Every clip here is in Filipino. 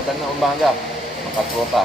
magandang umaga, mga tropa.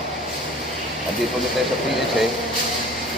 Nandito ulit tayo sa PHA.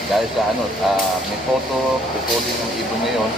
Dahil sa may photo, recording ng ibon ngayon.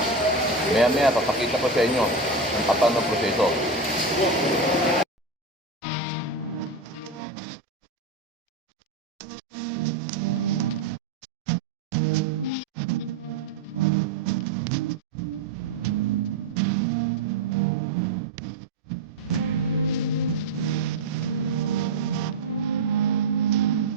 Maya-maya, papakita ko sa inyo ang paano proseso.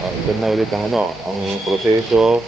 Ito na ulit ang proseso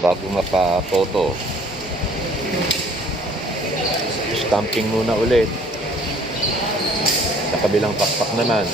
bago mapa-photo. Stamping muna ulit. Sa kabilang pakpak naman.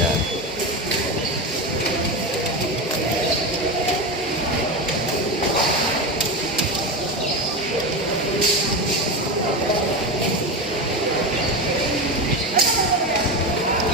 Yan.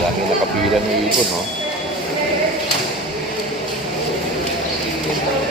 Dami nakapila ng ibon, no?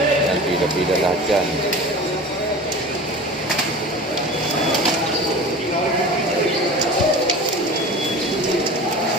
Yan, pila-pila lahat yan.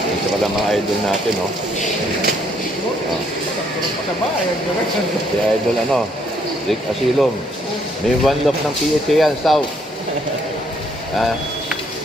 Ito pala mga idol natin, no? Si idol, Rick Asilong. May one lock ng PHA yan, South.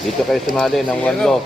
Dito kayo sumali ng one lock.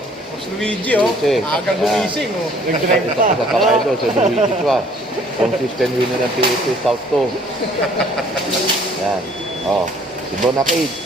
Luigi, agang gumising, Ito sa idol, sa Luigi Chua. Consistent winner ng PHA South 2. Yan. Si Bonacade.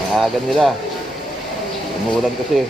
Ang agan nila. Umuulan kasi.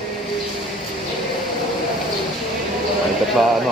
Ito pa,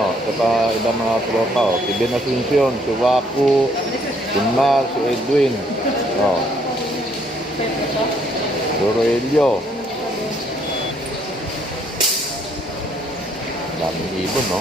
ibang mga tropa, Si Ben Asuncion, si Waku, si Mar, si Edwin. Dorelio. Daming ibon, no?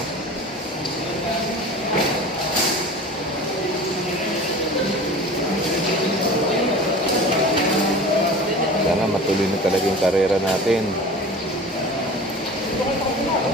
Sana matuloy na talaga yung karera natin.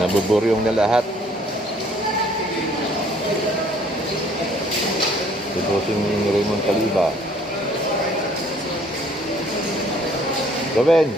Nabuburyong na lahat. Si Bossing Raymond Caliba. Gawin!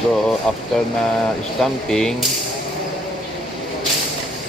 So, after na stamping,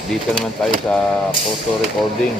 dito naman tayo sa photo recording.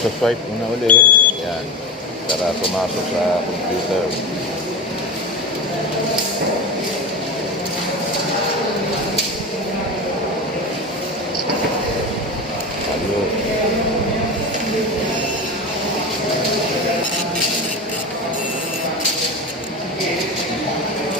So swipe muna ulit. Yan. Para pumasok sa computer. Ayun.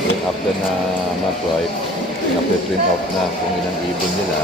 Then after na ma-swipe, na-print out na kung ilang ibon nila.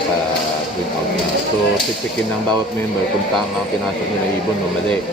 Naka-print out na. So, titikin ng bawat member kung tama ang pinasok nila ibon o mali.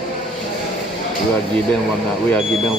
We are given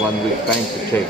one week time to check.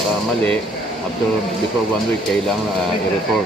Saka mali, before 1 week, kailangan i-report.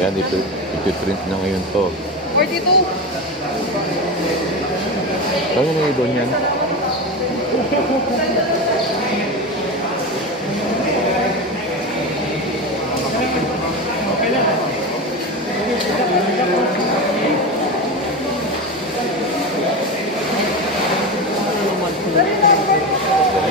Yan, ipiprint na ngayon to. 42. Ano na ibon yan?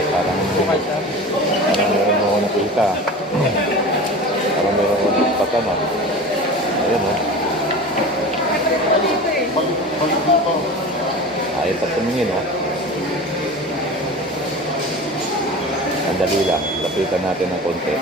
Parang meron mo nakita. Parang meron mo nakita na. Ayan o. Ayaw pa tumingin ha. Andali lang. Lapitan natin ng konti.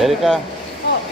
Erika,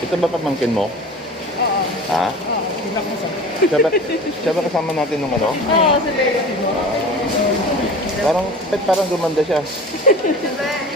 ito ba pamangkin mo? Oo. Ha? Oo. Siya ba kasama natin nung ano? Oo, sabi. Parang gumanda siya.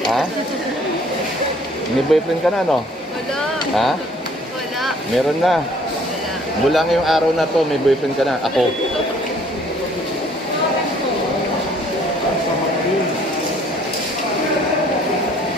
Ha? May boyfriend ka na, no? Wala. Ha? Wala. Meron na. Wala. Mula ngayong araw na to, may boyfriend ka na. Ako.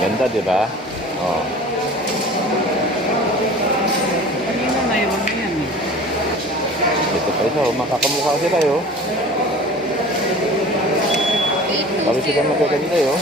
Ganda, di ba? Oh. Kanina na iwan na yan. Ito pa isa, oh. Makakamukha sila, oh. Sabi sila magaganda, oh.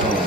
Hmm.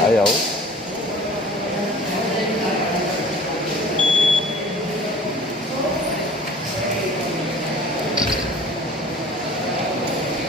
Ayaw.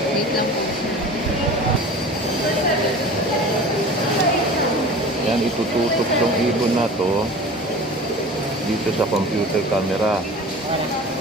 Wait lang po siya. Yan, itututok yung ibon na to dito sa computer camera.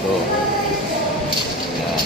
So, yan.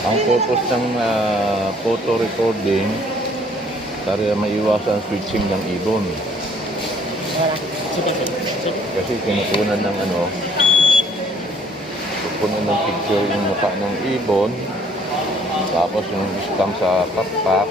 Ang purpose ng photo recording para maiwasan switching ng ibon. Kasi kinukunan ng kukunan ng picture yung mukha ng ibon, tapos yung stamp sa pakpak,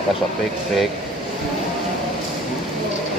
saka sa pek-pek.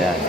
Yan.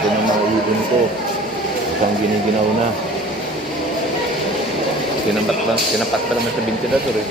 Ito na mga ibon ko. Isang giniginaw na. Kinapat pa naman sa ventilador eh.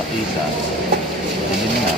Makisa. Dilim na.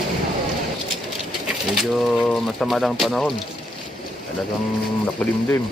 Medyo masama lang panahon. Talagang nakulimlim.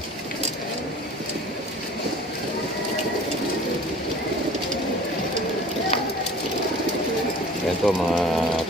Yan to, mga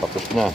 tapos na.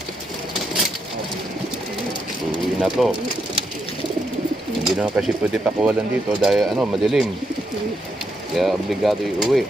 Uwi na to. Hindi na kasi pwede pakawalan dito dahil madilim. Kaya obligado iuwi.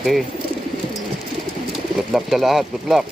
Okay. Good luck sa lahat. Good luck.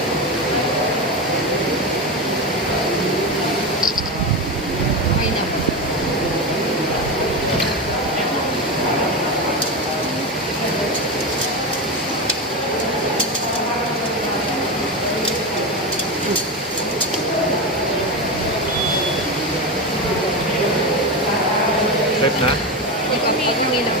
Type na? Hindi kami ilang.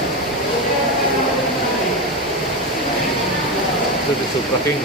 Ito si Supra King.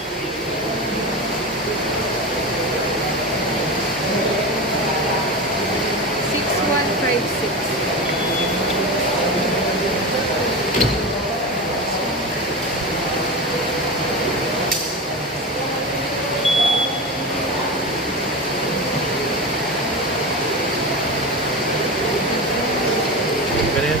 Ganyan.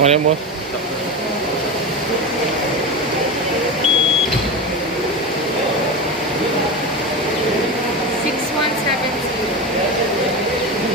Ano yan, boss?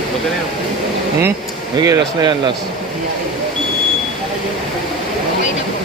Huwag na yun. Sige, last na yan, last. Okay na po.